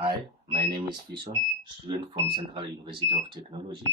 Hi, my name is Sfiso, student from Central University of Technology,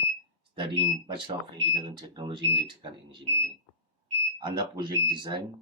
studying Bachelor of Engineering Technology in Electrical Engineering. Under project design,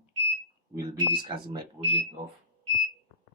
we'll be discussing my project of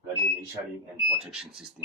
garden nurturing and protection system.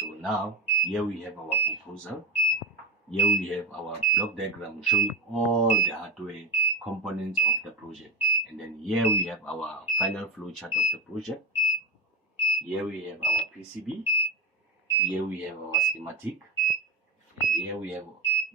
So now, here we have our proposal. Here we have our block diagram showing all the hardware components of the project. And then here we have our final flow chart of the project. Here we have our PCB. Here we have our schematic. And here we have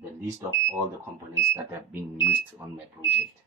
the list of all the components that have been used on my project.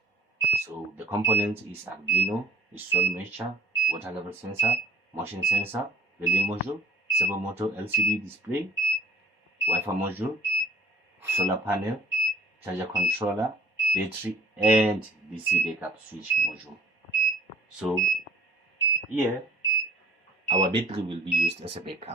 So the components is Arduino, is soil moisture, water level sensor, motion sensor, relay module, servo motor LCD display, Wi-Fi module, solar panel, charger controller, battery, and DC backup switch module. So here our battery will be used as a backup.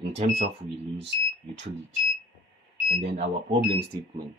In terms of we use utility. And then our problem statement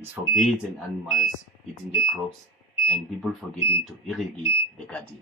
is for birds and animals eating the crops and people forgetting to irrigate the garden.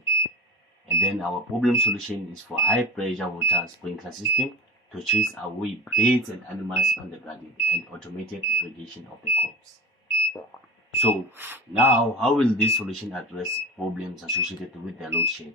And then our problem solution is for high pressure water sprinkler system to chase away birds and animals on the garden and automated irrigation of the crops. So now how will this solution address problems associated with the load shed?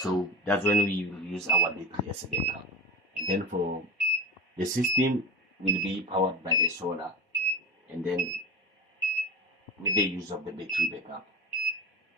So that's when we use our battery as a backup. And then for the system will be powered by the solar and then with the use of the battery backup,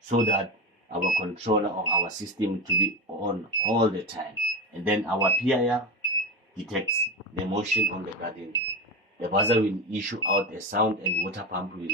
so that our controller or our system to be on all the time. And then our PIR detects the motion on the garden. The buzzer will issue out a sound and water pump will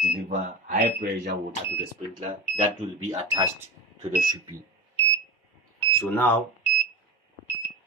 deliver high pressure water to the sprinkler that will be attached to the shipping. So now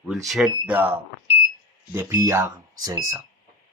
we'll check the PR sensor.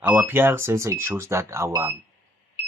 Our PR sensor, it shows that our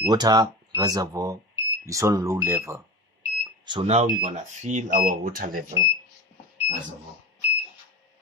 water reservoir is on low level. So now we're gonna fill our water level reservoir.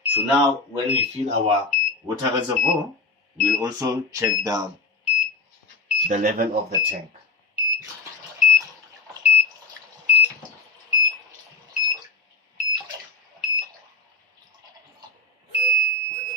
So now when we fill our water reservoir, we'll also check the level of the tank.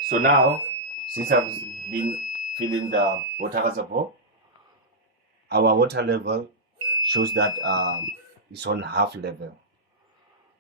So now, since I've been filling the water reservoir, our water level shows that it's on half level.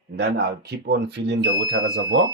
And then I'll keep on filling the water reservoir.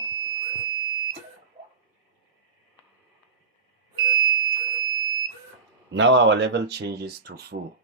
Now our level changes to full.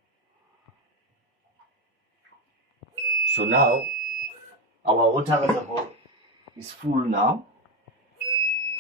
So now our water reservoir is full now.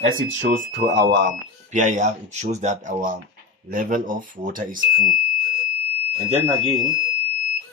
As it shows to our PIR, it shows that our level of water is full. And then again,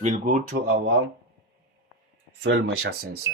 we'll go to our soil moisture sensor.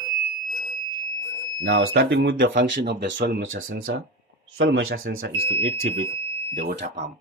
Now, starting with the function of the soil moisture sensor is to activate the water pump.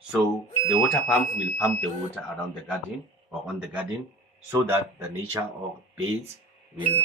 So the water pump will pump the water around the garden or on the garden so that the nature of birds will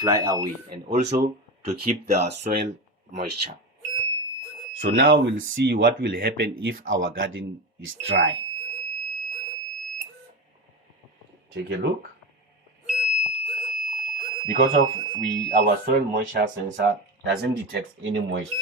fly away, and also to keep the soil moisture. So now we'll see what will happen if our garden is dry. Take a look. Because of our soil moisture sensor doesn't detect any moisture,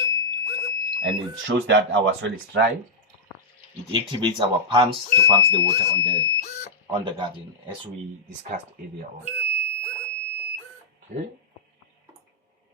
and it shows that our soil is dry, it activates our pumps to pump the water on the garden, as we discussed earlier on. Okay.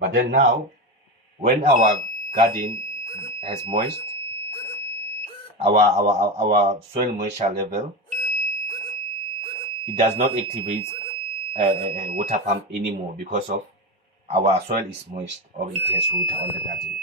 But then now, when our garden has moist, our soil moisture level, it does not activate a water pump anymore because of our soil is moist or it has water on the garden.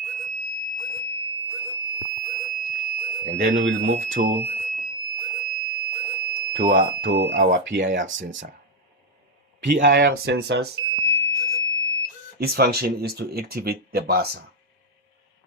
And then we'll move to our PIR sensor. PIR sensors, its function is to activate the buzzer.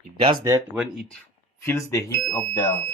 It does that when it feels the heat of the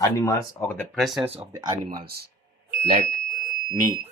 animals or the presence of the animals. Like me,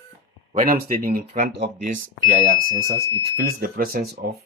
when I'm standing in front of these PIR sensors, it feels the presence of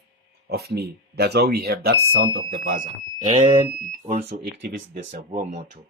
me. That's why we have that sound of the buzzer. And it also activates the servo motor.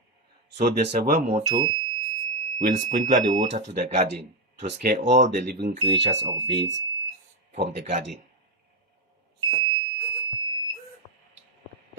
So the servo motor will sprinkle the water to the garden to scare all the living creatures or birds from the garden.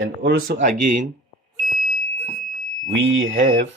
And also again, we have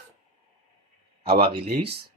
our relays.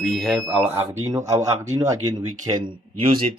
We have our Arduino. Our Arduino again, we can use it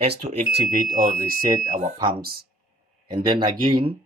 as to activate or reset our pumps. And then again,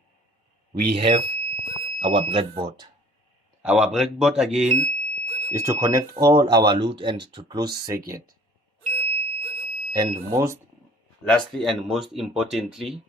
we have our breadboard. Our breadboard again is to connect all our load and to close circuit. And lastly and most importantly,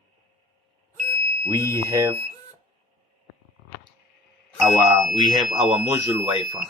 we have our module Wi-Fi.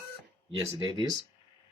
Yes, that is.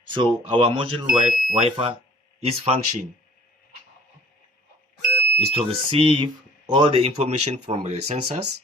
So our module Wi-Fi is function is to receive all the information from the sensors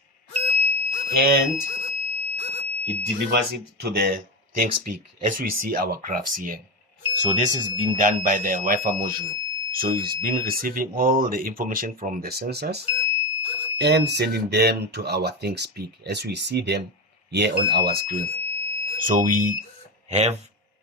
and it delivers it to the ThinkSpeak as we see our graphs here. So this is being done by the Wi-Fi module. So it's been receiving all the information from the sensors and sending them to our ThinkSpeak as we see them here on our screen. So we have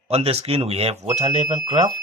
on the screen, we have water level graph,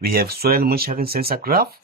we have soil moisturing sensor graph,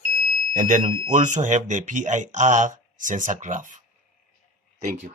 and then we also have the PIR sensor graph. Thank you.